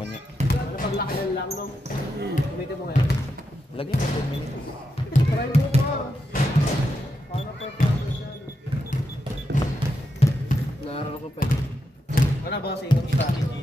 mo niya. Paglaki lang no? Kumite mo ngayon? Lagyan mo 10 minutes. Try mo pa. Paano performance yan? Naaral ko pa. Ano ba kasi ikong strategy?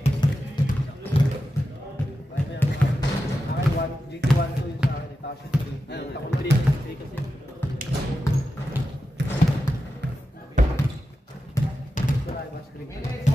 GT1 to yun sa akin. Itaas yung 3. Ako 3 kasi.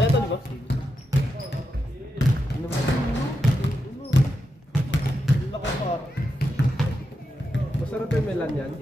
Ito di ba? Ano ba? Masarap yung melan yan.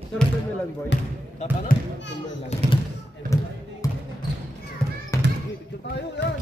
Masarap yung melan, boy. Tapa na? Yung melan. Dito tayo yan.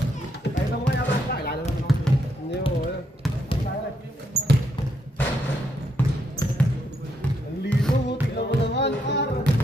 Tayo na mo kaya ba? Kilala naman ako. Hindi mo, wala. Ang lino, tignan mo naman.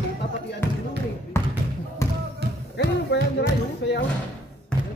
Kita pati ano yun eh. Ganyan ba yan, Dra? Yung sayaw?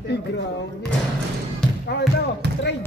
Tigraw. Oh, ito. Trade.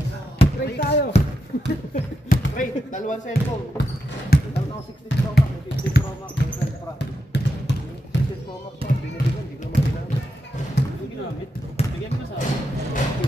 Trade tayo. Wait, dalawang cellphone. Meron ako 16 Pro Max, 15 Pro Max, 12 Pro. 16 Pro Max pa, binili ko, hindi ko naman ginamit. Hindi ginamit? Bigyan mo na sa akin.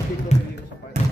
15 ko binili ko sa partner.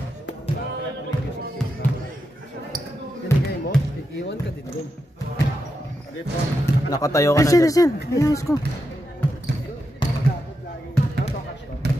Binigay mo, iiwan ka din doon. Nakatayo ka na Listen, dyan. listen. Ayos ko.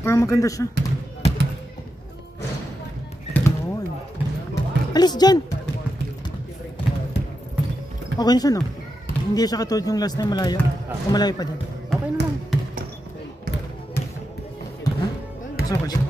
Parang maganda siya. Yun. Alis dyan! Okay na siya, no? Hindi siya katulad yung last time malayo. Kung malayo pa din. Okay na lang. Huh? So, okay siya.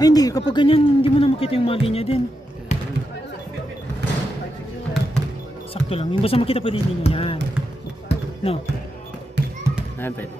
Ay, hindi. Kapag ganyan, hindi mo na makita yung mga linya din. Sakto lang. Yung basta makita pa din linya. Yan. No? Ayan, pwede.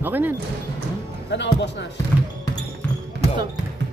Okay na yan. Saan ako, Boss Nash?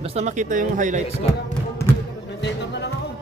Basta makita yung highlights ko. Commentator na lang ako.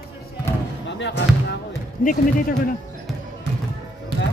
Mamaya, kano na ako eh. Hindi, commentator ko lang.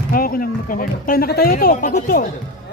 Hawak ko lang magkamera. Tayo, nakatayo to. Pagod to.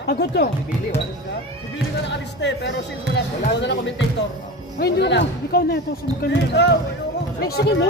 Pagod to. Bibili ka na kaliste, pero since wala na lang commentator. Ay, hindi ako. Ikaw na ito. Sa magkamera. Ay, sige na.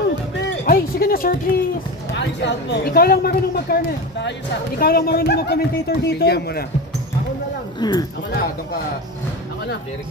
Ay, sige na, sir, please. Ayos ako. Ikaw lang marunong magkamera. Ayos ako. Ikaw lang marunong mag-commentator dito. Bigyan mo na. Ako na lang. Ako na. Doon ka. Ako na. Derek.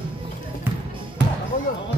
Ako na. Ako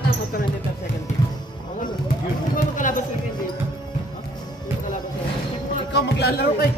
na, mag-commentator second team. Ako na. Hindi ko magkalaban sa second team. Hindi ko magkalaban sa second team. Ikaw maglalaro kay.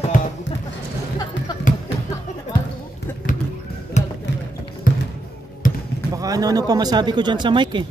Baka ano-ano pa masabi ko dyan sa mic eh.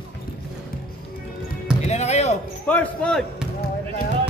Ilan na kayo? First point!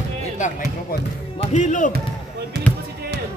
Wait lang, microphone. Mahilom! Bilis mo si JL.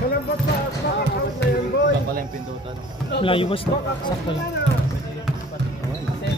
Kalambot sa account na yan, boy. Baka pala yung pindutan. Malayo bas na. Sakto lang.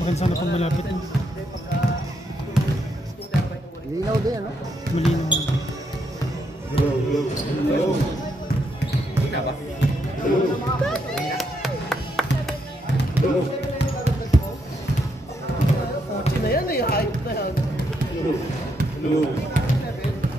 Maganda sana pang malapit. Linaw din, ano? Malinaw. Hindi na ba? Pochi na yan eh, hype na yan.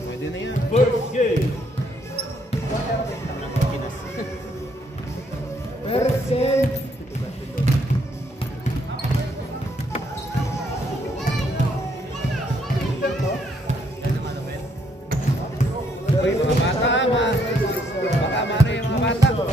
Pwede na yan. First game. First game. Uy, mga bata, baka mara yung mga bata.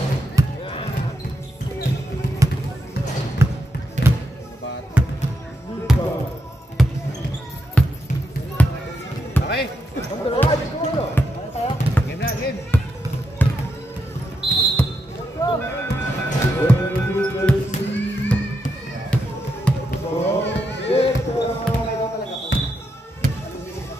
Okay. Game na, game.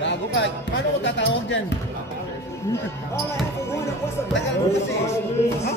Gago ka. Paano ko tatawag dyan? Tagal mo kasi. Ha?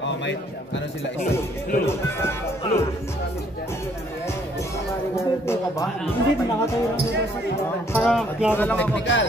Oh, may ano sila isa. Hindi, nakatayo lang. Para klaro lang ako. Technical.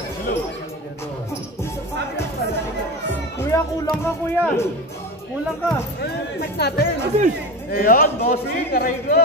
Kuya, kulang ka, kuya. Kulang ka. Mic natin. Ayan, bossing, aray ko.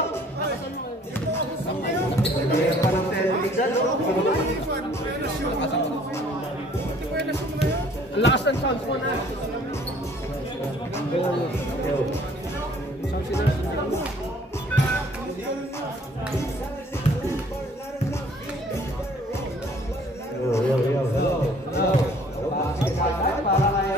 Ang lakas ng sounds mo na.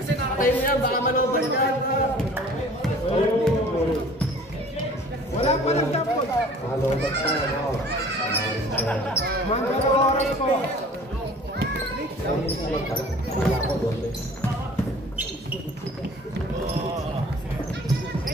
Kasi nakatayo mo yan, baka manoban yan. Wala pa ng tapos. Malobat pa, no? Mangga oras po. Wala ko doon.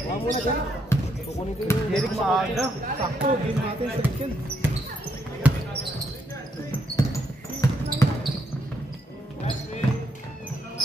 Huwag mo na dyan. Kukunin ko yung Eric maaga. Sakto, game natin second.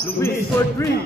Luis for 3.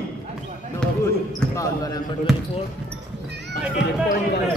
No good. Foul by number 24. Point guard.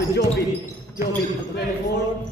To Jovin. Jovin to 24.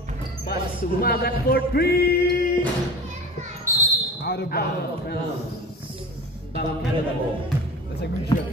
Pass to Magat for 3. Out of bounds. Out of bounds. Bangkero the ball. That's a good shot.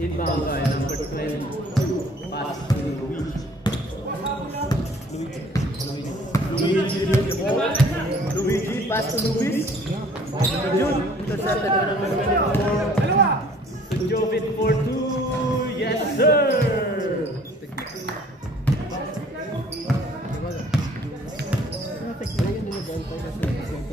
Inbound by number 12. Pass to Luigi. Luigi, pass to Luis. Jun, intercepted by number 24. To Jovin for 2. Yes, sir.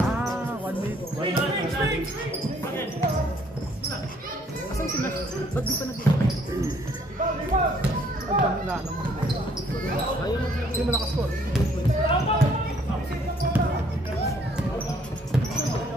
Ah, 1 minute. Asan sila? Ba't di pa nag-i-score? Ang na naman. Sino naka-score?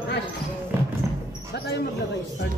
Rush. Ba't tayo maglagay start?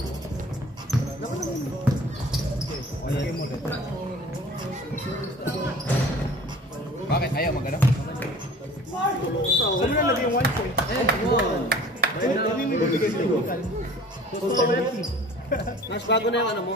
Bakit? Ayaw magano? Saan mo na lagay yung 1 point? And one. Mas bago na yung ano mo?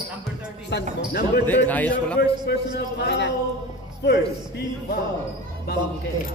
Stand mo? Number Hindi, 30, naayos ko your lang. first personal foul. First team foul. Bangke.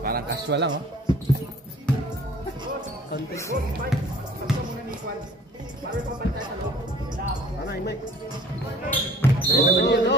Parang casual lang, oh. Contest. Ano, Imay? No.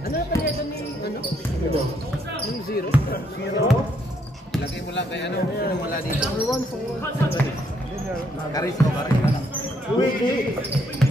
Ano na palitan ni, ano? Yung 0? Ilagay mo lang kay ano, yung wala dito. Number 1 for 1. Karis mo, karis. Luigi.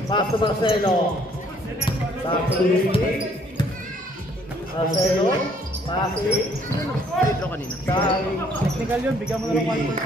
Pass to Marcelo. Pass to Luigi. Marcelo. Passing. Pedro kanina. Technical yun, bigyan mo na lang 1 point.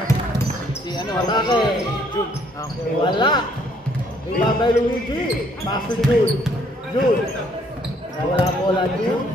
Si ano, Atake. Wala. Rebound by Luigi. Pass to Jude. Jude. Wala bola Jude.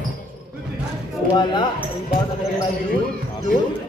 Wala. Rebound again by Jude. Jude.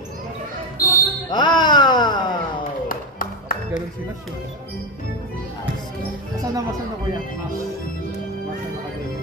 Wow! Ganun sila shoot. Asan na kuya? Mas na nakagay.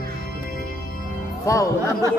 Foul. Number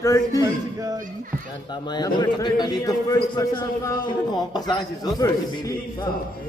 30. Si Gagi. Yan, tama yan. Number 30, your first personal foul. kumapasakan si Zos or si Billy?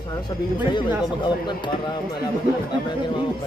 Sana sabihin ko sa'yo, ikaw mag-awak nun para malaman mo kung tama yung ginawa ko.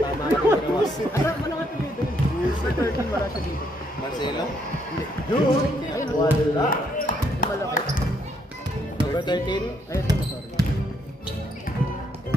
Tama ka yung ginawa. Ano ka dito? Number 13 wala siya dito. Marcelo? Jude. Wala. Number 13. Ayun, ito, sorry.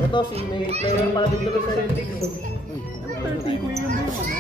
Ito, si may player pala dito sa Celtics. Yung 30 kuya yun ba yung ano?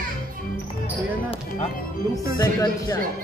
Kuya na. Ha? Yung 30. Second shot.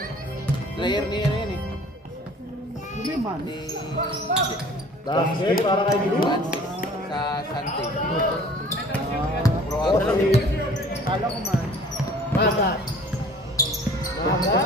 Player niya na yan eh. Yung may man. Ni Basket para kay Jude. Francis sa Sante. Pro O, Agro. si Kala ko man. Maga. Maga.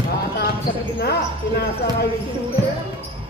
Nakatap sa gitna. Pinasa kay shooter.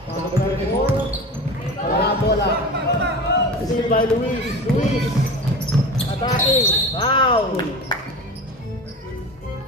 Number 4. Wala bola. Receive by Luis. Luis. Attacking. Foul.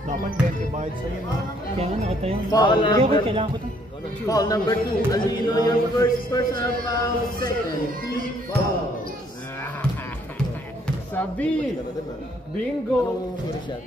Dapat 20 bayad sa'yo na. Kaya nga nakatayo. Foul Okay, number. kailangan ko to. Foul number 2. Alino yung first personal foul. Second team foul. Sabi! Bingo! Anong serious yan?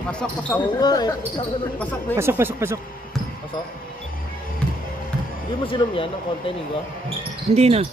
Pasok, pasok. Oo nga eh. Pasok na yun. Pasok. Pasok? Hindi mo sinom yan ng konti, Nigo? Hindi na.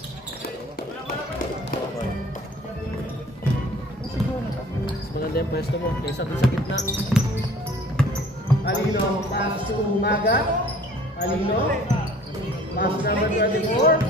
Mas maganda yung pwesto mo kaysa doon sa gitna. Alino, pass to Umaga. Alino, pass number 24.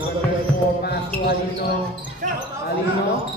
Number 24, pass to Alino. Alino,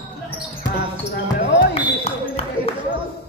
pass to number... Oh, you miscommunication.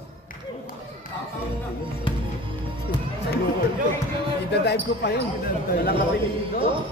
Idadive ko pa yun. Walang kapilido.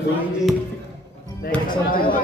Luigi. Next up tayo.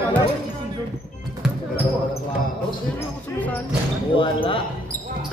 Wala.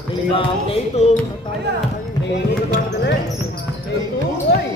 Rebound, Tatum. Tatum naman dali. Tatum, oy!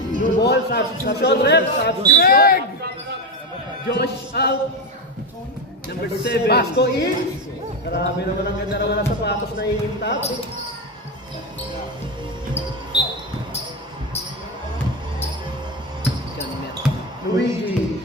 New ball, substitution, ref. Substitution. Josh out. Number 7. Basco in. Grabe naman ang ganda naman ng sapatos na iintap. Luigi.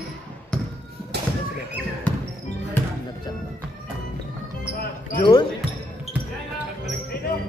June.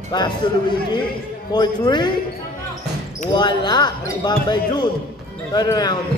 Pass to Luigi. For 3. Wala. Rebound by June. Turn around.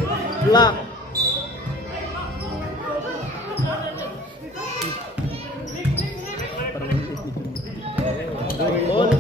Block.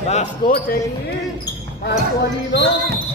Basco checking in. Basco Alino.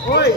Oy.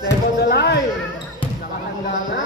Step on the line. Nakahanda na.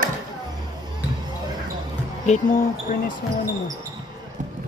Late mo, Furnace, yung ano mo.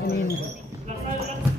Kanina.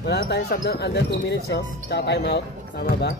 Wala tayong sub ng under 2 minutes, no? Tsaka time out. Tama ba?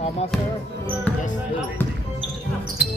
Tama, sir.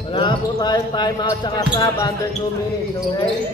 Wala po tayong time out tsaka sub under 2 minutes, okay?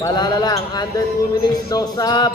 Paalala lang, under 2 minutes, no sub,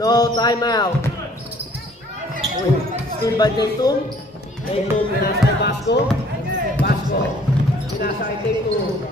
no time out. Uy, still by Tatum. Tatum, pinasa kay Basco. Basco, pinasa kay Tatum.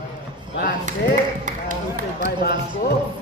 Basket, still by Basco.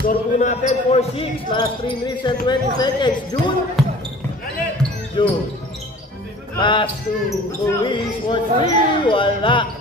Score po natin 4-6, last 3 minutes and 20 seconds. June. June. Pass to Luis for 3. Wala.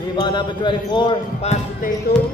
Rebound number 24. Pass to Tatum.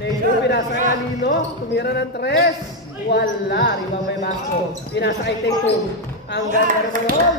Tatum, pinasa kay Alino. Tumira ng 3. Wala. Rebound by Basco. Pinasa kay Tatum. Ang ganda naman yun.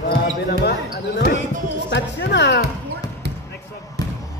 Grabe naman. Ano naman? Stats yun ah.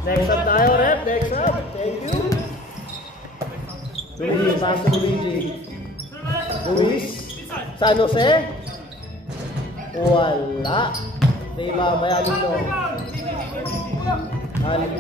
Next up tayo, rep. Next up. Thank you. Luis, pass to Luigi. Luis. San Jose. Wala. Rebound by Alino.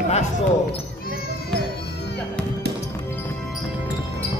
Basco.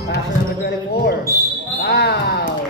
Pass number 24. Foul.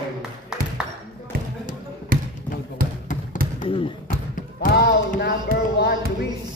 Foul number 1, Luis.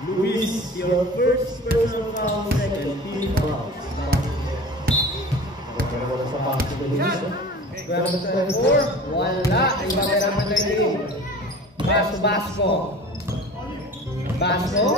Luis, your first personal foul, second team foul. Number 24, wala. Iba kay number 13. Pass to Basco. Basco.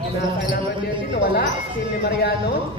Kinakay number 13, wala. Still ni Mariano.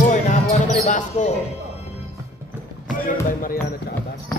Uy, nakakuha naman ni Basco. Still by Mariano tsaka Basco.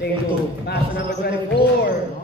Take 2. Pass to number 24.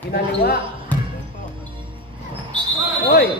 Kinaliwa. Oy!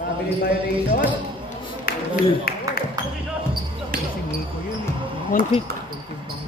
Grabe yung violation.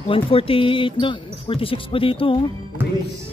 148 na, 46 pa dito. Oh. Luis.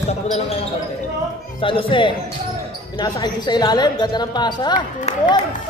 Stop mo na lang kayo konti. San Jose. Pinasa kay G sa ilalim. Ganda ng pasa. 2 points.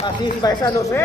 Assist by San Jose.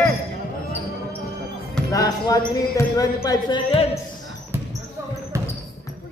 Last 1 minute and 25 seconds.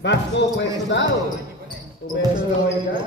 Basco, pwesto daw. Pwesto daw yun ka.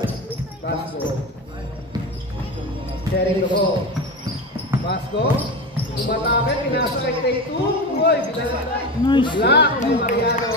Basco. Sharing ko. Basco. Tumatake, pinasa kay Tatum. Uy, pinasa. Nice. Block kay Mariano.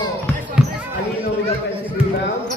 Alino with offensive rebound.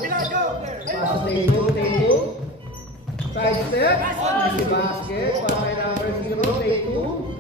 Pass to Tatum. Tatum. Side step. Easy basket. Para kay number 0. Tatum.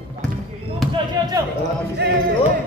Wala kasi Tatum.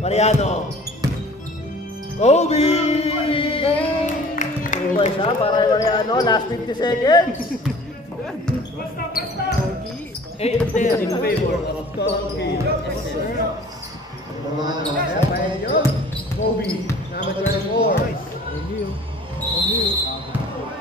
Mariano. Kobe! Tuloy siya para kay Mariano. Last 50 seconds. 8-10 in favor of Kobe. Sabayan nyo. Kobe, number 24.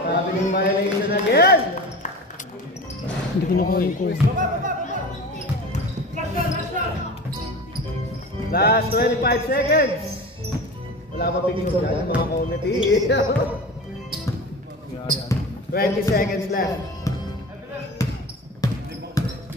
Sabi ng violation again. Hindi ko nakuha yung call. Last 25 seconds. Wala pa picture dyan, mga committee. 20 seconds left.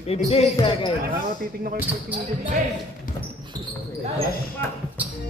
15 seconds. Ako titignan ko yung titignan.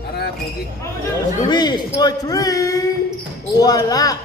Para, Pogi. Luis for 3. Wala!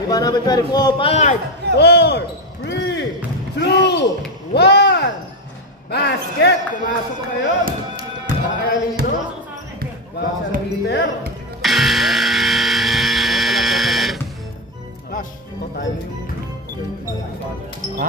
Iba naman 24, 5, 4, 3, 2, 1! Basket! Pumasok pa yun! Kaya Lino. Baka sa liter. Flash. Ito tayo. Ha?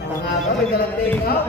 Tanga ka, may dalang take out.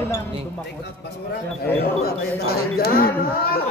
Basura. Ayun, kaya tayo dyan.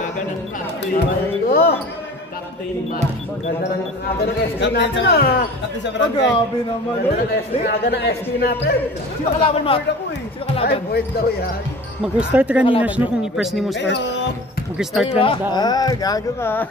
Aga ng Ganda ng SK natin ah. Grabe naman. Aga ng SK natin. Sino kalaban mo? Sino kalaban? Ay, void daw yan. Mag-restart ka ni Nash, no? Kung i-press ni mo start. Mag-restart ka na daan. Ah, gago ka.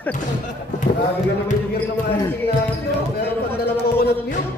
Grabe ka naman yung gear ng mga SK natin. Pero pag dalawa ko ng mute.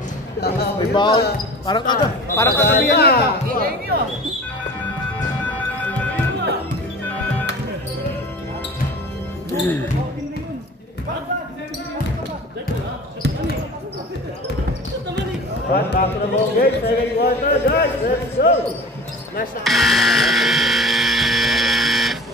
Ibaw. Parang kagabihan nito. Back to the ball game, second quarter, guys. Let's go.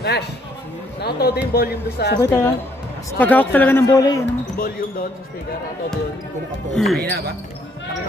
Nash, nakataw din volume doon sa Sabay tayo. Pag-hawak talaga ng bola eh. Ano mo? volume doon sa speaker. Nakataw doon. Mahina ba?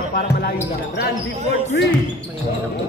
Parang malayo lang. Run before 3.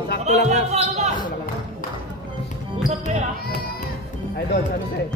Sakto lang yan. Ay, doon. Ano siya eh?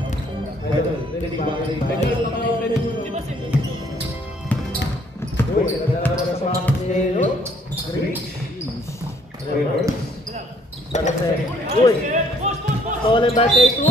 Uy, nagdala na sa Marcelo. Reach. Reverse. Uy. Stolen by K2.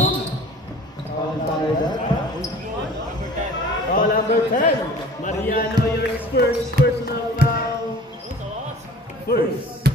Foul number 10. Mariano, your first personal foul. First.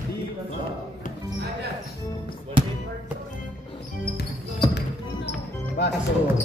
Basketball.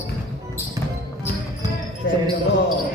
Segundo.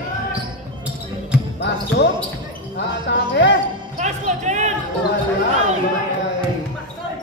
Pasok. Atake. Pasok, Jen! Wala.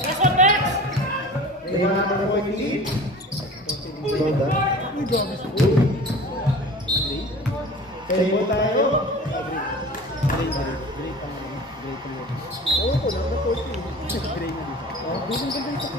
Pasok, Bex! Tingnan natin po yung lead. Save tayo.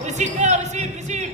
Receive ka! Receive! Receive!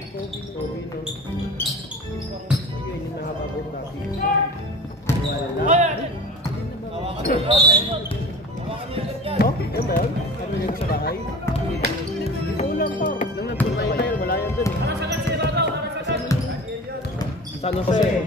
Ayan! Yung ball? Ano yun sa bahay? Nung nagpunta yung tayo, wala yan dun. San Jose.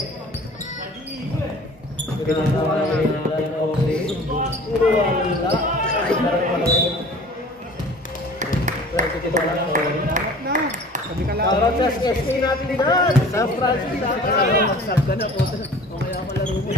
Para sa SK natin dyan, San Francisco. Magsab ka na po. O kaya ako laro mo.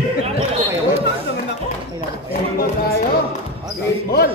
Baseball tayo. Baseball.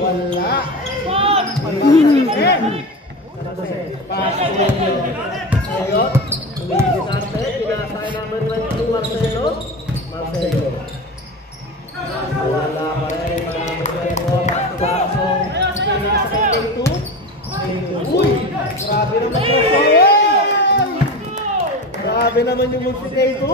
Wala. Ayot. Lumisante. Pinasay number 22 Marcelo. Marcelo. Wala pa rin. Uy! Grabe naman yung grabe naman yung multi-K2.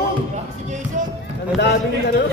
Ang daming na rin.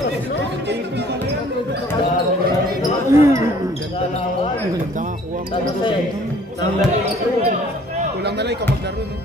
Number 82. Kulang na lang ikaw maglaro, no?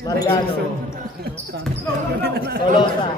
Mariano. Solosa.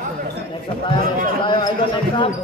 Next up tayo. Idol next up.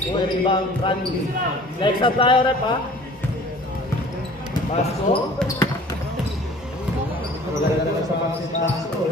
Uy, rebound, Randy. Next up tayo, rep, ha? Pasko. Maganda naman sa Pasko.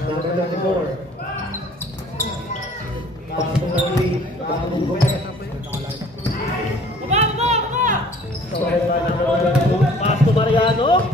Number 24. Pasko na ulit. Pasko Gomez. Pasko Mariano.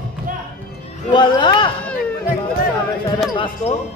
Wala! Pasko.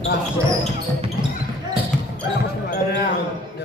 Pasko.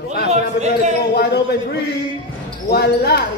Pasko number 24. Wide open 3. Wala!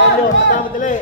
Elliot, tama dali.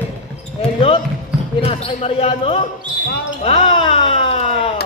Elliot, pinasa kay Mariano. Wow!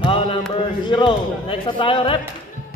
Oh, number 0. Next up tayo, rep.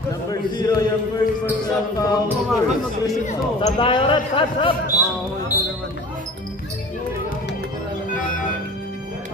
Number 0, your first personal foul. Sa tayo, rep. Touch up.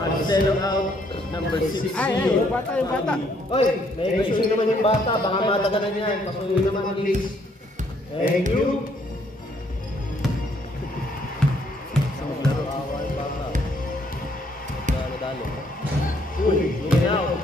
Marcelo out. Number 6. Ay, yung bata, yung bata. Oy, may gusto naman yung bata. Baka matagalan yan. Pasunin naman ang case. Thank you. Dalo. Uy, looking out.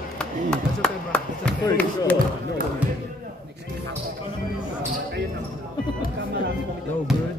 No good.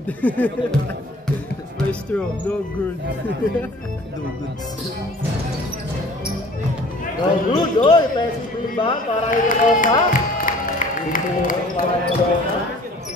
It's true. No good. No goods. No good, oy. Defensive rebound para kay Rosa. Para kay Rosa.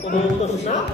Pumutos na.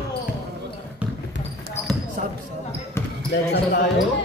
Next na tayo.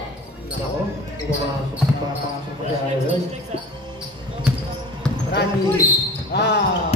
Ako, papasok ko sa Iron. Randy. Wow!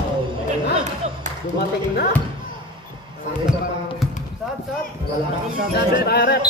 Dumating na. Sab. Wala kang sab. Sab, tayo rep.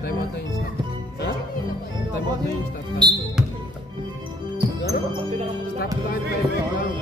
Time out na yung stop. Ha? Time out na yung stop. Stop line by round.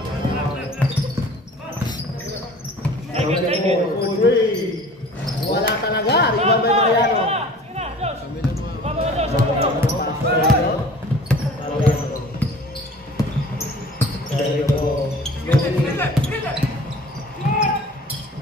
Wala talaga. Rebound by Mariano.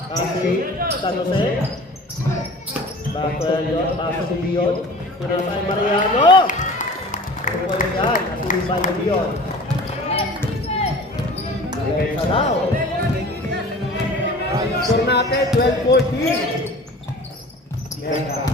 Kasi, San Jose. Baso si Leon. Pinatay Mariano. Pwede yan. Asimbal ni Leon. Sa daw. Score natin, 12-14. Mera.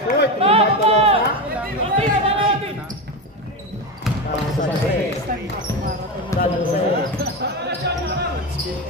Short, rebound ko sa San Jose.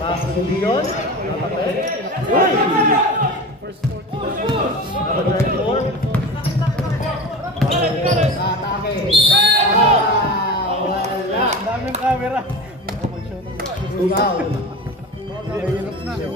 Pass to Leon. Uy! Number 24. Atake. Wala. Daming camera. Foul.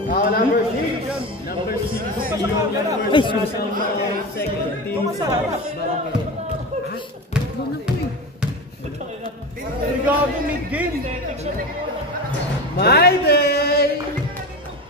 Foul number 6. Number 6. Ay, susunod. Gago mid-game. My day!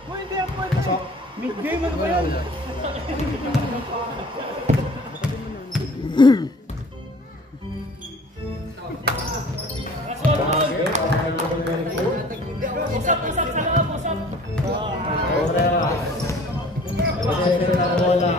Hindi ako. Mid-game ano ba yan? Usap sa loob, usap. Pwede na bola.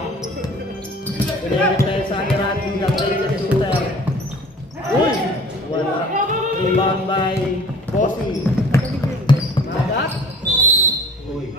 Pwede na sa Randy. Nag-ready si shooter. Uy! Wala. Rebound by Bossy. Nagat? Uy.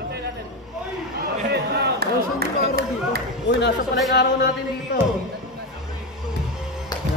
Uy, nasa paling araw natin dito.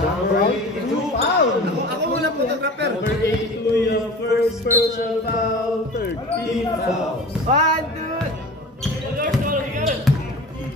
Number 82 foul. Ako muna po ng rapper. Number 82, your first personal foul. 13 fouls. One, two.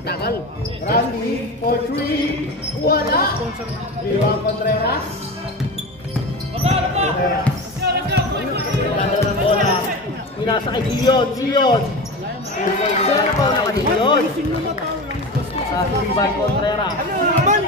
Tagal. Randy for 3. Wala. Rebound Contreras. Contreras. Ganda ng bola. Pinasa kay Gion. Gion. Sino na pa na kay Gion? Sa rebound Contreras. Ano naman?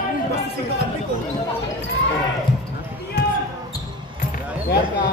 Werka.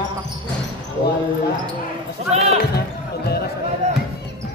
Wala. Contreras.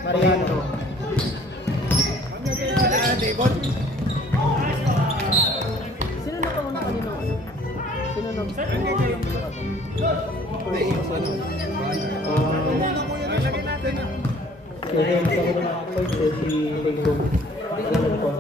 Mariano. Sino na kauna kanino? Sino na? Lagyan natin na. Kaya yung sa una ako si Ringo. Alam ko.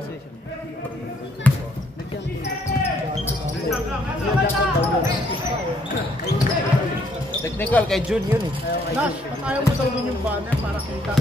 Technical kay Jun yun eh. Nash, patayo mo daw dun yung banner para kita.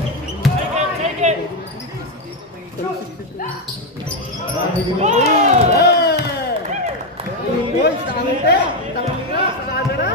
Take it. Boys, nakangiti. Nakangiti sa camera.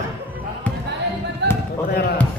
Contreras.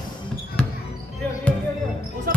Usap.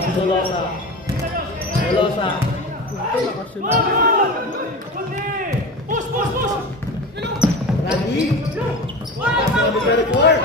Si Dolosa. Dolosa. Push. Randy. Number 24.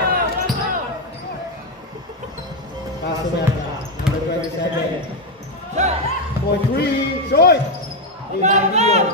Paso Merda. Number 27. For 3. Short. Mariano.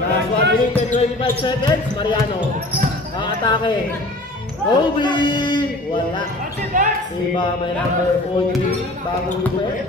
Last 1 minute and 25 seconds. Mariano. Ang atake. Kobe! Wala. Iba may number 40. Bagong gupit.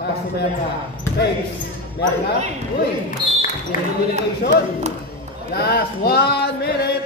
Pass to Merka. Fakes. Merka. Uy! Communication. Last 1 minute.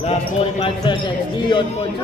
Last 45 seconds. Leon for 2.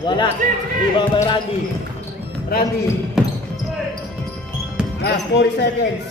Wala. Iba by Randy. Randy. Last 40 seconds.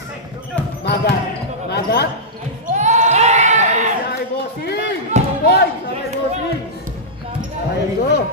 Magat. Magat. Saray Bossing. Boy! Saray Bossing. There you go.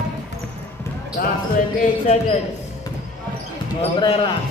Last 28 seconds. Contreras.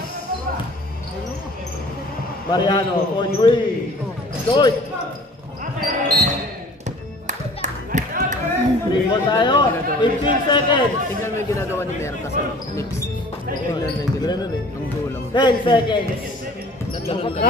Mariano for 3. Short. Limon tayo. 15 seconds. Tingnan mo yung ginagawa ni Merka sa mix. Tingnan mo yung ginagawa. Ang gulang. 10 seconds. 9, 8,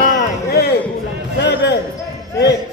7, 6,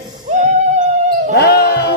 5,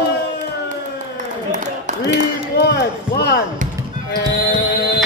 3 points, 1. And...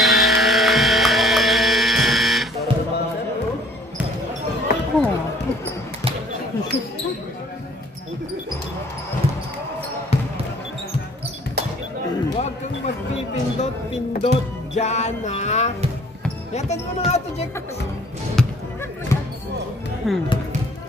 Huwag kang magpipindot-pindot dyan, ha? Yatan mo na nga ito, Jack.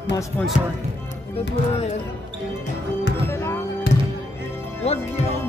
Mga sponsor. Yatan mo na nga yan. Huwag yan.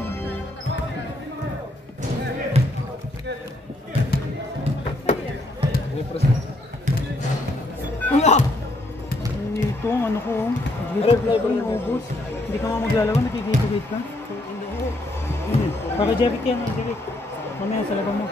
Wala! Ito, ano ko, naubos. Hindi ka maglalaro, nakikita ka. Para Jeric yan, Jeric. Mamaya sa labang mo.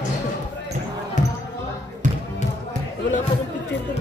Wala pa ng picture ko.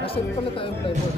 Nasaan pala tayong plywood?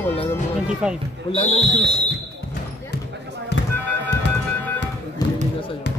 Wala namang 25. wala nang juice.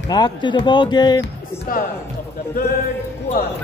Back to the ball game. Start of the third quarter.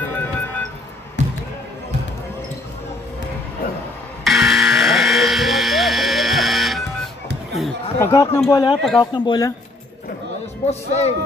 Pag-hawk ng bola, pag-hawk ng bola. Ayos, boss, sing!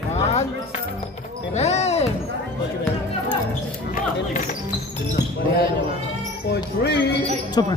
1, 7! For 3. Super.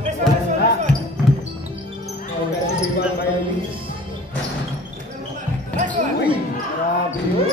Uy, grabe yun.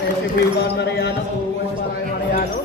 Si Vivan Mariano, tuwas pa kay Mariano.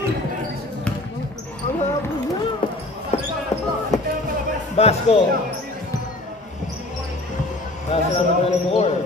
Basco. Nasa naman ng more.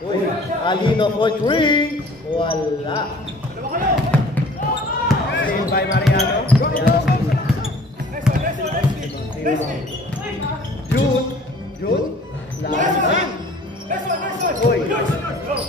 Uy, Alino for 3. Wala. Steal by Mariano. June. Last time. Uy,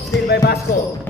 steal by Basco.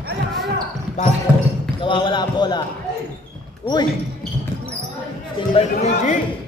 Basco. Nawawala ang bola. Uy, steal by Luigi.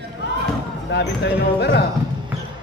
Daming turnover ah.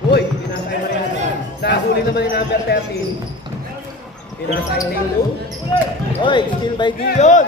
Uy, pinasay Mariano. Nahuli naman yung number 13. Pinasay Tingo. Uy, steal by Dion.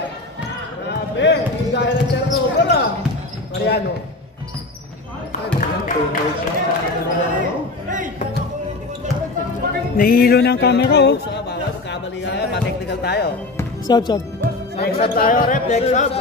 Grabe, hindi kaya ng turnover ah. Mariano. Nahihilo na ang camera, oh. Bawas, kamali nga, pa-technical tayo. Sub. Next up tayo, rep. Next up.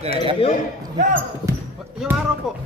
Thank you. Yung araw po.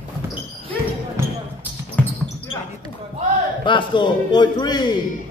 Basco for 3.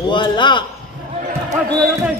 Wala. Ah, bola natin.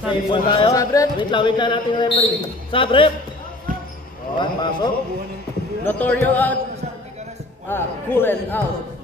Safe po tayo. Wait lang natin yung referee. Sabrep. Okay, pasok. Notorio out. Coolen out.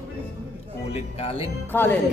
Colin.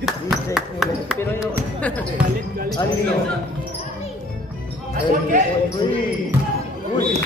DJ Coolen. Pinoy yun. Alino. For 3. Uy.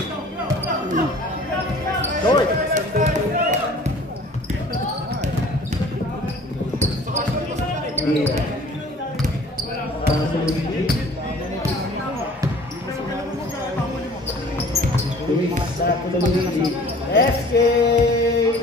George. Escape!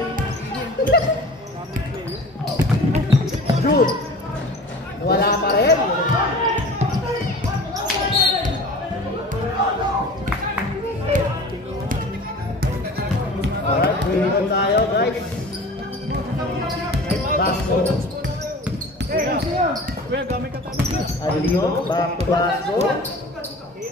Alino, back to Basco.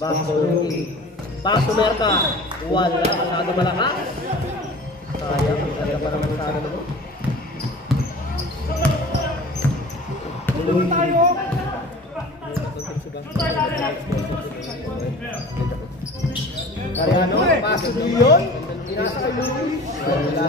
Basco Lugi. Back to Merka. Wala, masyado malakas. Sayang, kaya pa naman sana naman. Mariano, paso yun. Pinasa kay Luis. Wala.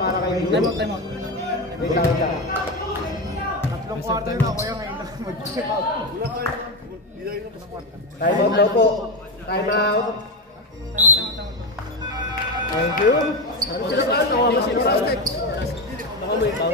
Para kay Luis. Wait lang. Tatlong quarter na, kuya ngayon na mag-check out. Time out daw po. Time out. Thank you. Ano sila ba? Nakuha mo sila Aztec. Nakuha mo ikaw.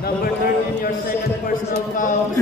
Number 13, your second personal foul.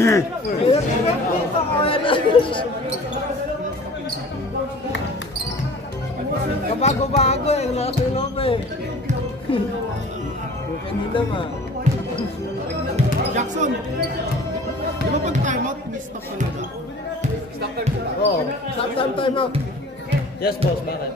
Kabago-bago eh, lakas ng loob eh. Hindi naman. Jackson, di ba pag time out, mi-stop talaga? Stop time talaga? Oo. Stop time out. Yes, boss. Bakit?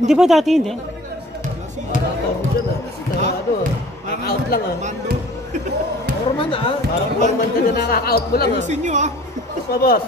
Hindi ba dati hindi? Nakaka-out dyan ah. Nakaka-out lang ah. Mando. Orman ah. Parang forman ka dyan, nakaka-out mo lang ah. Ayusin nyo ah. Yes pa, boss.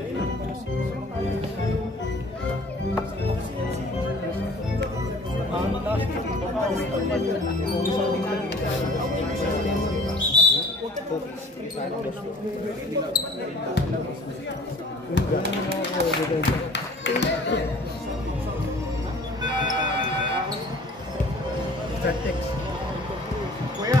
Kuya.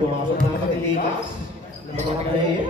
Pumasok na nakatilikas. Nabagot na eh.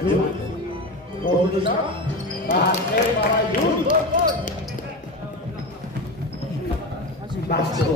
Ayun. Roll na. Basket para yun. Basket.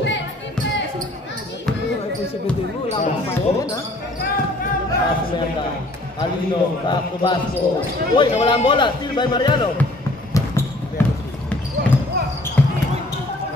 Basket na. Alino, back to Basco. Uy, nawala ang bola. Still by Mariano.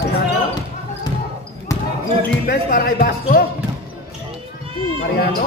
Mariano. Good defense para kay Basco. Mariano.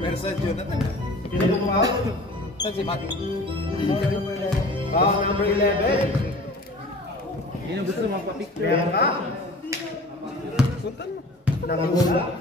Mersa Jonathan. Sino po pa? Si Mati. Foul number 11. Yun gusto magpa-picture. Meron ka? Sultan mo. Nakagula.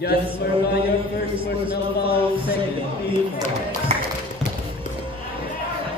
Just for your first personal foul, second team.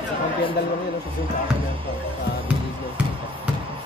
Champion dalawang yun. Susunta ako na ito. Sa bilis ng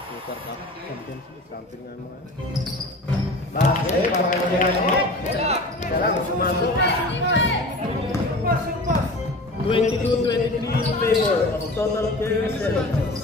Super Cup. Champion nga mga. Bakit? Para kayo Mariano. Isa lang. Sumasok. 22-23 in favor of total carry seconds.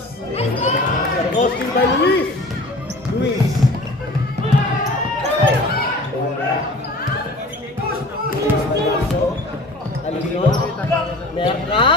Ghosting by Luis. Luis. Alino. Merka.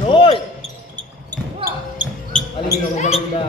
Shoy. Alino. Maganda.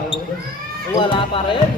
Wala pa rin.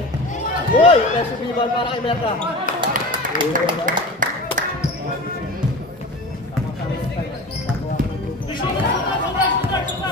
Uy, peso pinibal para kay Merka.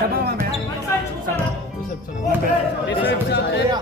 Sabaw mamaya. Sabaw. Reserve sa area.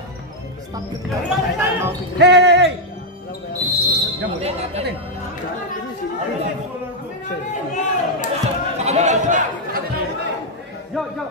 Stop the time out. Hey! Jump. Atin. Yo, yo.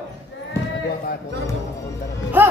Ha!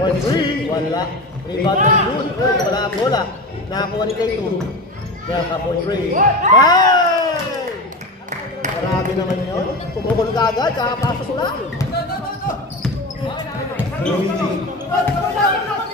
One three. Wala. Rebound ng Good. Wala ang bola. Nakakuha ni K2. Kaya ka po 3. Hey! Grabe naman yun. Pumukul ka agad. Kakapasok lang. Luigi.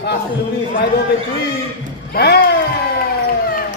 Pass to Luis. Wide open 3. Hey!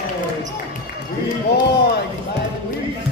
3 points. By Luis.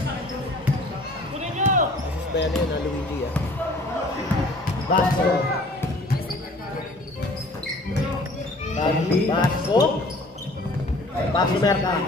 Suspend yun na Luigi ah. Basco. Basco. Basco Merka.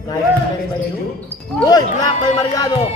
Nice defense by you. Uy! Block by Mariano.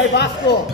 kay Vasco.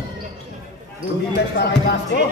Good defense para kay Vasco.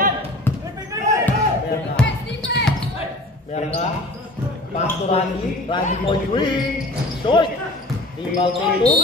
Merka. Pass to Randy. Randy for 3. Short. Rebound Tatum.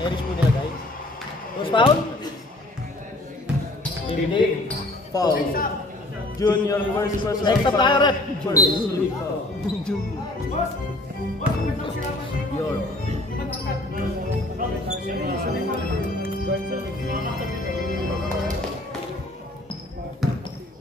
Erich po nila guys. First foul. Dinig. Foul. Junior first Next up tayo, rep.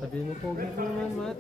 Sabihin mo po naman, Matt.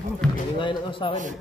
Hindi nga yun ang sa akin eh.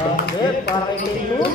Bakit? Para kay Tatum.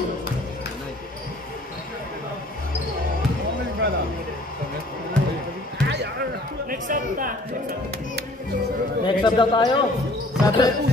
Next up daw tayo.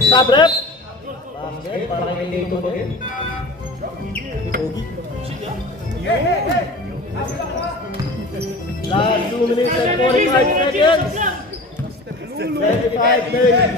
Sabrep. Basket para kay Tatum ulit. Last 2 minutes and 45 seconds. 25 days.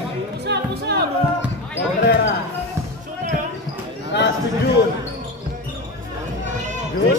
Cabrera. Pass to June. June.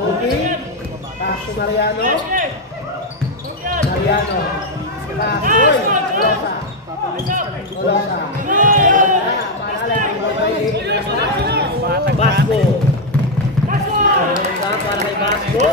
Boogie. Pass to Mariano. Mariano. Pass to Colosa. Colosa. Vasco. Para kay Vasco.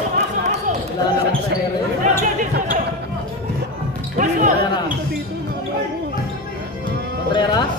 Contreras.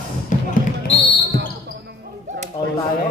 All tayo.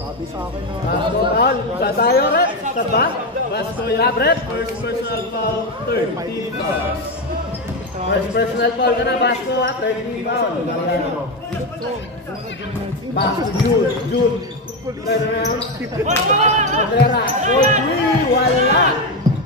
Sabi sa akin na. Vasco foul. Sa tayo, Red. Sa ba? Vasco yung Red. First personal foul, third team foul. First personal foul ka na, Vasco. Third team foul. Vasco, Jude. Turn around. Contreras. Goal 3. Wala.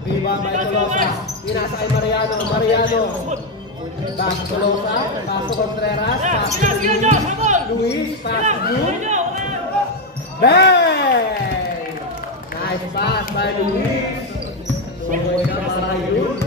Rebound by Tolosa. Pinasa kay Mariano. Pass to Tolosa. Pass to Contreras. Pass to Luis. Pass to Jude. Bang! Nice pass by Luis. Sumaway ka para kay Jude.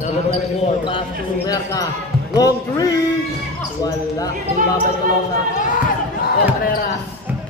Number 24. Pass to Merca. Long 3. Wala. Rebound by Tolosa. Contreras.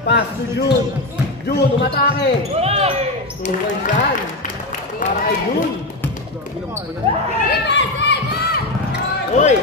Pass to June. June, umatake. 2 points yan. Para kay June. Uy!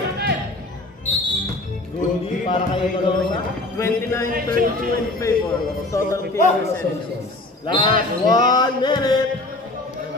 Rudy para kay Tolosa. 29-32 in favor of total player percentages. Last 1 minute.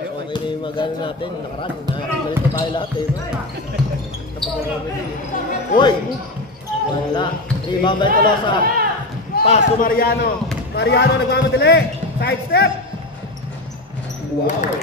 Okay na yung magaling natin. Nakaraan. Ganito tayo lahat eh. Uy! Wala. Rebound by Tolosa. Pass to Mariano. Mariano nagmamadali. Side step. Wow. Para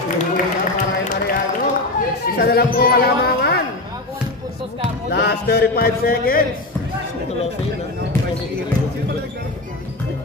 kay Mariano. Isa na lang po kalamangan. Last 35 seconds.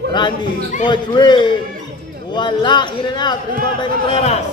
Randy. Coach Ray. Wala. In and out. Rebound by Contreras.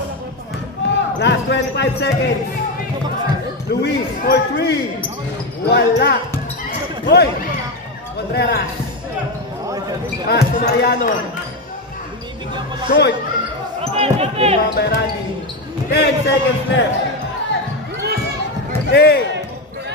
Last 25 seconds. Luis. Coach Ray. Wala. Hoy. Contreras. Pass to Mariano. Short. Rebound by Randy. 10 seconds left. 8,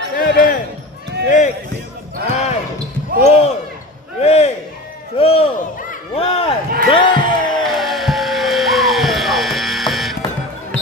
7, 6, 5, 4, 3, 2, 1. Bang!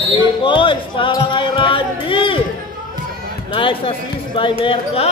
3 points para kay Randy. Nice assist by Merca.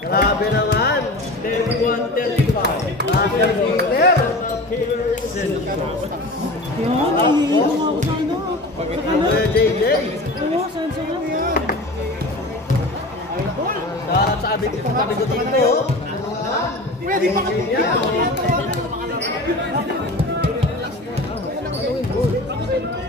Grabe naman. 31-35. After Hitler. Yun, nahihilo nga ako sa ano. JJ. Oo, saan sa ano? Sarap sabi ko dito. Pwede pa ka dito.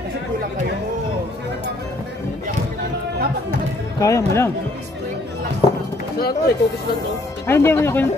Kasi kulang kayo. Kaya mo lang. Saan ko? Focus lang to. Ay, hindi mo yun.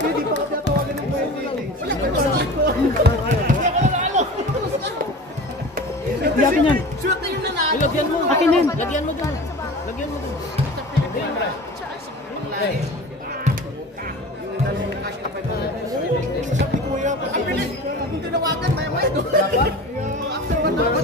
Pwede pa kasi tawagan ng pwede. Yakin yan. Lagyan mo. Akin yan. Lagyan mo dun. Lagyan mo dun. Ang bilis! Kung tinawagan, may doon. After 1 hour.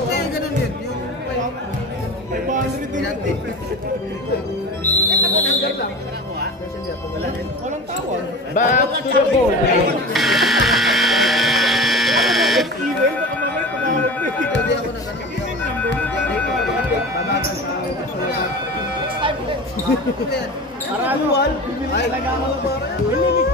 Back to the ball. Paranual, bibili talaga ako ng bora.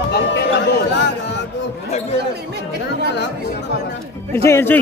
Bangkera ball. LJ, LJ.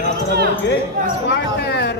Last quarter.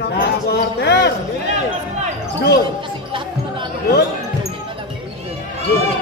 Last quarter. Good. Good. Good.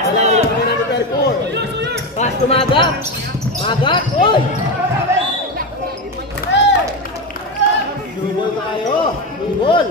Alaw lang na number 4. Pass to Magat. Magat. Oy! Blue ball tayo. Blue ball.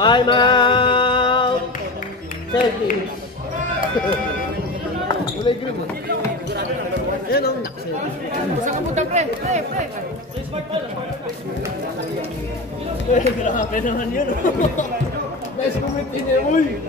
Time out! Settings! Kulay green mo. Ayan ang naksel. Saan ka punta, pre? Pre! Grabe naman yun. Best moment in the uy!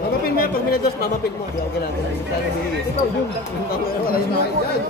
Mamapin mo yan. Pag minados, mamapin mo. Diyan ka natin. Ikaw yun. Wala yung mga yan.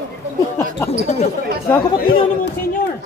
Gago pa pinano mo, senior.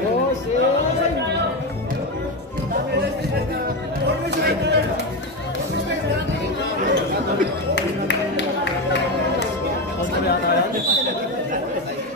Oh,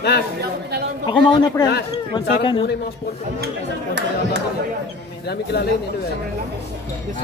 Nash! Ako mauna, pre. 1 second. Muna yung mga sponsor. Dami kilala yun.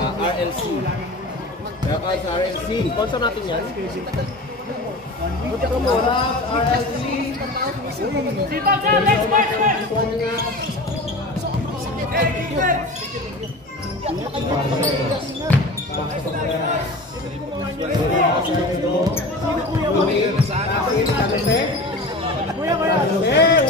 RLC. Kaya ka sa RLC. Sponsor natin yan. Buti ka mo. RLC.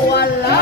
Wala!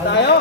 Tayo!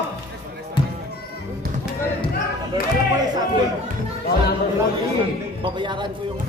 Babayaran ko yung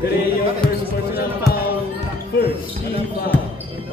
Today, your first personal foul. First team foul.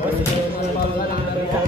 personal foul na number 1.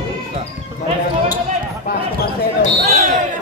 Pass to Marcelo.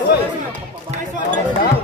Uy! Power down.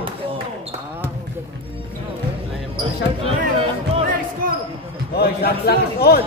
Oy, shot clock is on.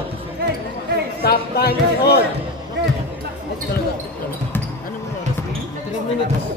Stop time is on. 3 minutes.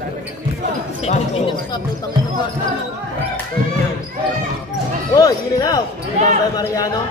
Uy, yun na. Ibang by Mariano.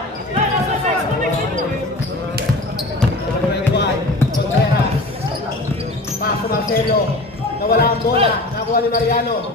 Pass to Marcelo. Nawala ang bola. Nakuha ni Mariano.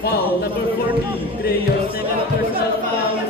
Foul number 40. Today, your second personal foul.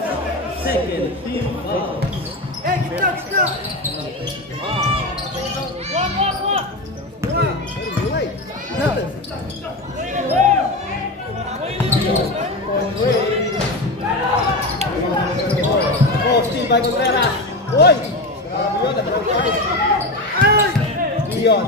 Second team foul. Oh, steal by Contreras. Uy! Grabe yun, nagawag tayo. Leon.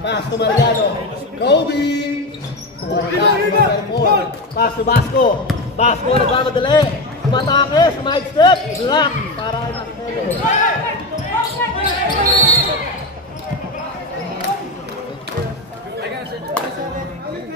Pass to Mariano. Kobe! Pass to Basco. Basco nagmamadali. Tumatake, sumide step. Block para kay Marcelo.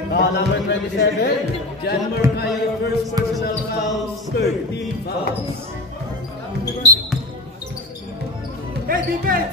Number 27. John Marcayo, your first personal foul. Third team fouls. Hey, defense!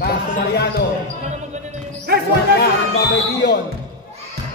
Pass to Mariano. Nice one, nice one! Babay Dion.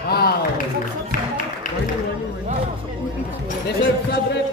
Wow. Reserve sub rep.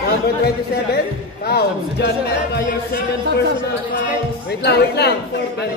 Number 27. Foul. John Merca, your second personal foul. Wait lang.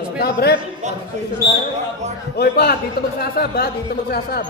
Sub rep. Oy pa, dito magsasab ha. Dito magsasab.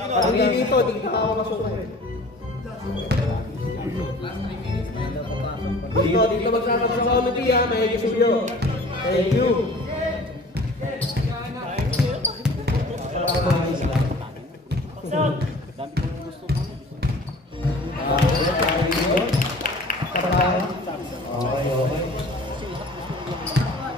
Hindi dito ako masukan. Dito magsasab sa committee ha. May video. Thank you.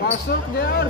Pasok, JR!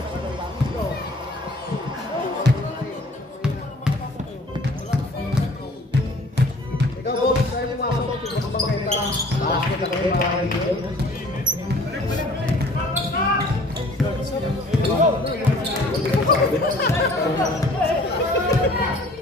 Ikaw, boss, tayo pumasok. Tignan bang kita. Basket na kayo mga kaibigan.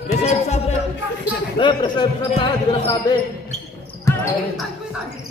Reserve sub rep. Rep, reserve sub tayo. Di ko nasabi.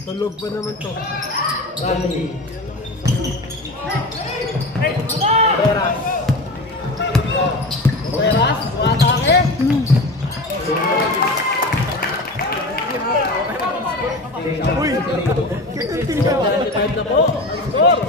Tulog pa naman to. Randy. Peras. Peras, atake. Uy! Five na po. Ang score.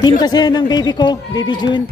Team kasi yan ng baby ko, baby June.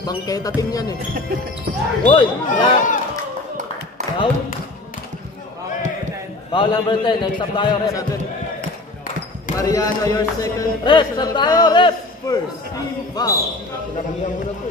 Bangketa team yan eh. Hoy! Wala! Foul? Foul number 10. Next up tayo, Rep. Mariano, your second Rep! Stop tayo, Rep! first. Foul! Sinabihan mo na po.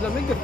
Lamig ah.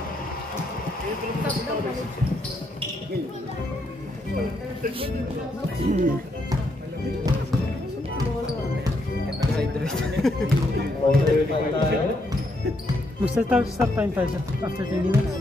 Stop time tayo after 10 minutes.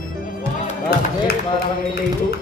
Bakit? Parang may late.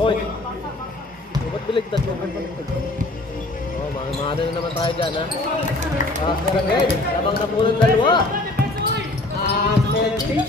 Hoy! Ba't biligtad mo? Oh, mga na naman tayo dyan, ha? Karagay, lamang na po ng dalawa. Celtics.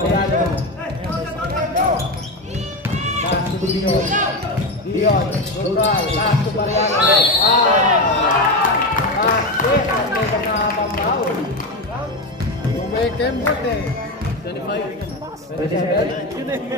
Mariano. Pass to Dion. Dion, Rural, pass to Mariano. Basket, ang may nakapambaw. May kembot eh. 27?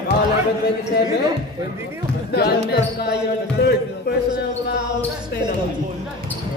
Call number 27. John Merca, your third personal foul penalty.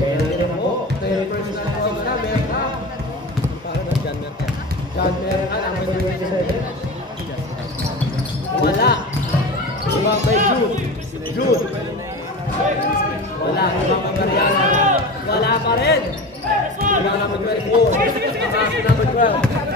Penalty na po. Third personal foul na, Merca. John Merca, number 27. Wala. Ibang by Jude. Wala. Ibang Mariano. Wala pa rin. Ibang number 24. Pass number 12.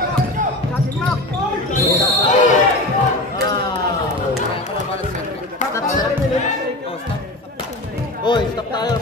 Oy, stop tayo.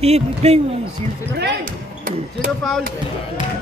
I-play mo. Sino foul?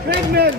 Craigman!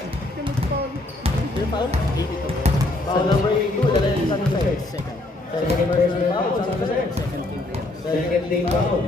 Foul number 82, dala yung San Jose. Second personal foul, San Jose. Second team foul.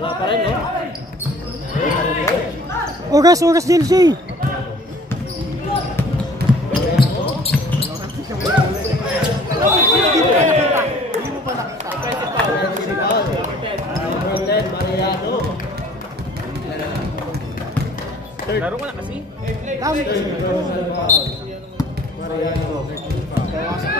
Wala pa rin, no? Oras DLC. Laro ko na kasi.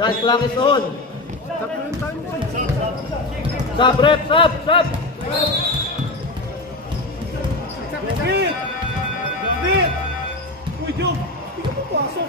Shot clock is on. Sub, rep, sub. Uy, Joe! Hindi ka papasok!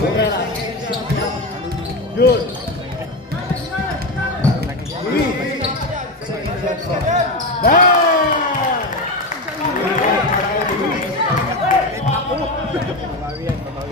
Contreras. Yun. Luis.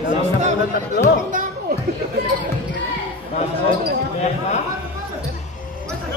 Alam na po ng tatlo. Pasok, Merka.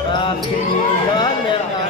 Pakinggan, Merka.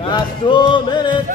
Last 2 minutes.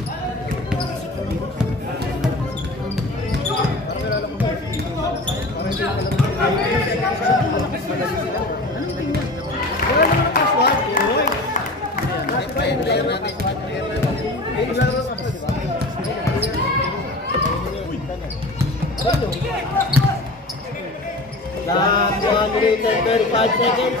Last 1 minute and 35 seconds.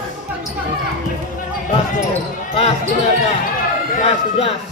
Pass to Merka. Pass to Jazz.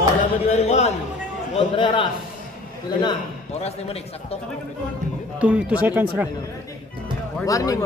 Number 21, Contreras. Sila na. Oras ni Monique, sakto. 2 seconds ra. Warning.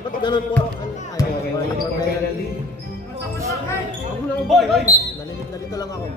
Ba't ganun po? Nalito lang ako.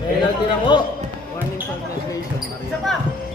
Penalty na po.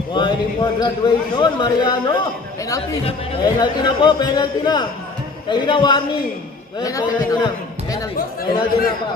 Warning for graduation, Mariano. Penalty na po, penalty na. Kaya na warning. Penalty na. Penalty na pa.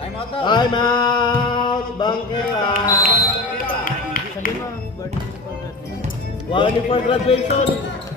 Time out daw. Time out, Bangketa. Warning for graduation,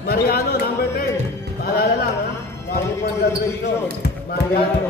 Mariano, number 10. Paalala lang, ha? Warning for graduation, Mariano.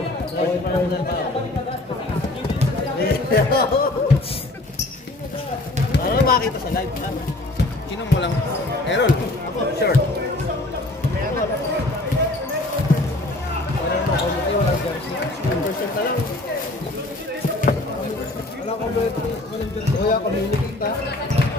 Ano makita sa live? Sino mo lang? Errol. Short. Kuya, community ka?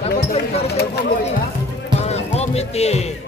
Dapat yung community. Committee.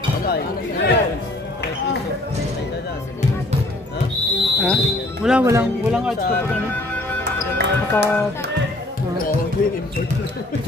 Ha? Walang odds kapag ano. Kapag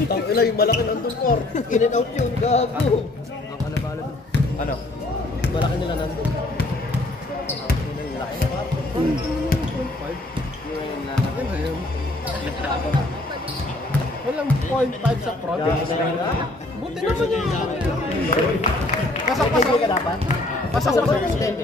Tangina yung malaki nandun por. In and out yun, gago. Ano? Malaki nila nandun. Walang 0.5 sa project. Buti naman yun. Pasok ka dapat? Pasok ka dapat?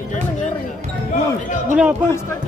wala pa. Start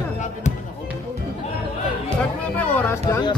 mo ba yung oras dyan?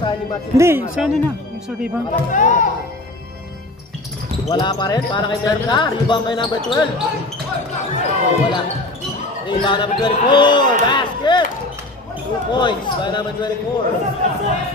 Hindi, sana na. Yung sa rebound. Wala pa rin, para kay Merka. Rebound by number 12. Oh, wala. Rebound number 24. Basket! 2 points by number 24.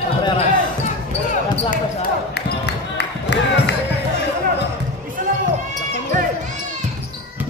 Contreras. Naslaka siya.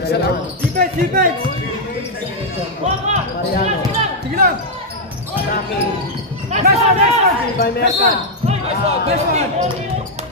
Isa lang. Defense! Mariano. Sige lang! Saki. Nice one! By Merka. Nice one!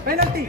Penalty!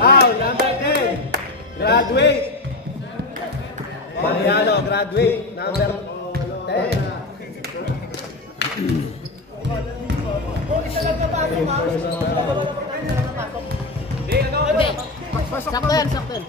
Foul, number 10. Graduate. Mariano, graduate. Number 10.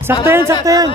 Sakto yan.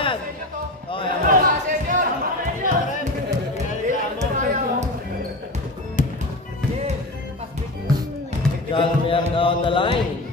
John Mayer down the line.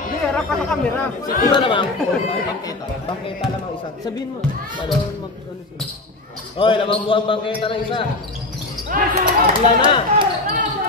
Hindi, harap ka sa camera. Iba naman. Bangketa lamang isa. Sabihin mo. Hoy, lamang buwang bangketa ng isa. Abla na.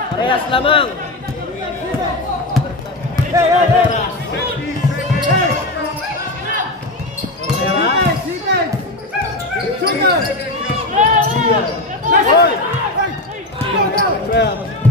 Parehas lamang. Contreras.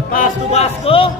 Pass to Basco.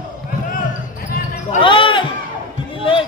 Ay! Kinilig.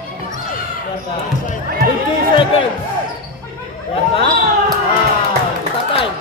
15 seconds. Yan ba? Tatay.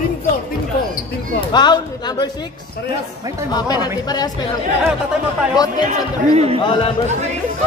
Team 4. Foul, number 6. Parehas. Penalty, parehas penalty. Tatay mo tayo. Both games on the penalty. Number 6.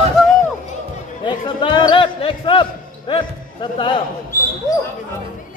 Next up tayo, rep. Next up. Rep, saan tayo?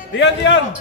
Diyan!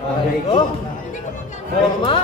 Okay, go. Forma.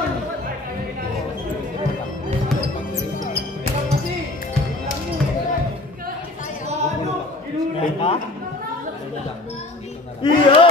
Iyo!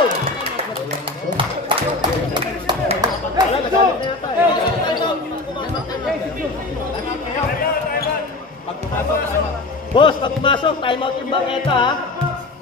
Boss, pag pumasok, time out yung bangeta ha.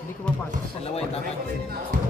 Hindi ko mapasok. Dalawa yung dapat.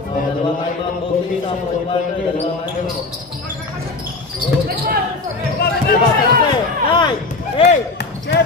Dalawa time out. Both dito sa Barangay. Dalawa time out. 9, 8, 7, 8.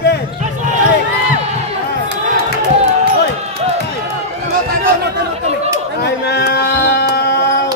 Time out!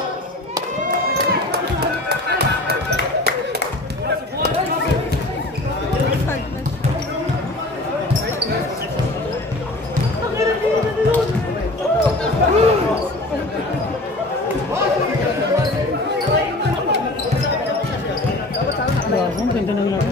Ang ganda ng laro.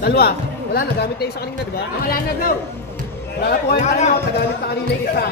Dalawa. Wala na, gamit na isa kanina, diba? Wala na daw. Wala na po kayo kanina, nagamit na kanina yung isa.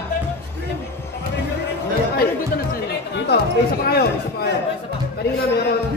Ay, dito na sila. Dito, may isa pa kayo, Kanina meron.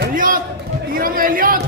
Elliot! Tira mo, Elliot!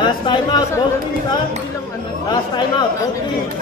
Last time out, both teams ha? Last time out, both teams.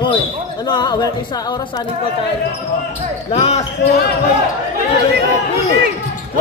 Hoy, ano ha? Aware kayo sa oras sa aning ko. Last 4, 3, 2, 1.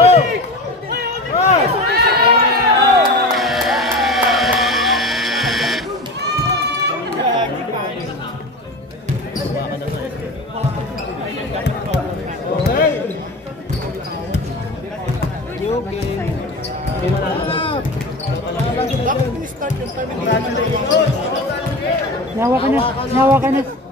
Nawa ka na. Nawa ka na.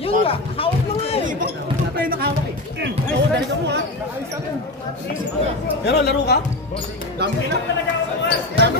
Yung hawak lang eh. Ito pa yung nakahawak eh. Laro ka? Dami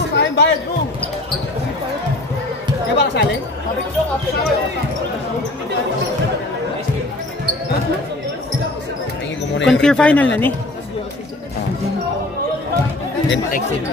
sa tayong bayad mo. Kaya ba kasali? Conquer final na ni. Then exit.